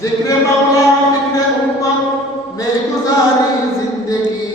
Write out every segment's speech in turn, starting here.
जिक्र मौला फिक्र उम्मत में गुजारी जिंदगी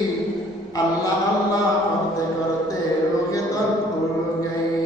अल्लाह अल्लाह करते करते रोगे तन उड़ गई।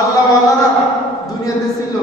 আল্লাহ ওয়ালারা দুনিয়াতে ছিল,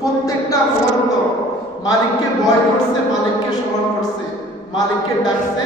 প্রত্যেকটা মুহূর্ত মালিককে ভয় করছে, মালিককে স্মরণ করছে, মালিককে ডাকছে,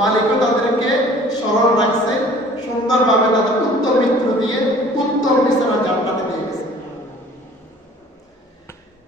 মালিকও তাদেরকে স্মরণ রাখছে, সুন্দরভাবে তাদের উত্তম মিত্র দিয়ে উত্তম বিছানা জান্নাতে দিয়ে গেছে।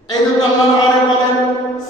এই জন্য আল্লাহ আরে বলেন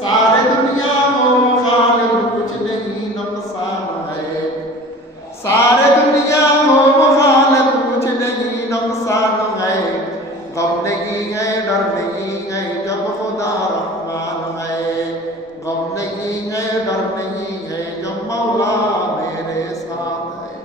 সারে দুনিয়া ও মুখালিফ কুছ নেহি নুকসান है, सारे दुनिया हो मुखालिफ कुछ नहीं नुकसान है, गम नहीं है डर नहीं है जब खुदा रहमान है, गम नहीं है डर नहीं है जब मौला मेरे साथ है।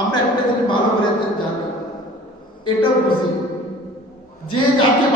আমরা একটা জিনিস ভালো করে জানি, এটা বুঝি যে যাকে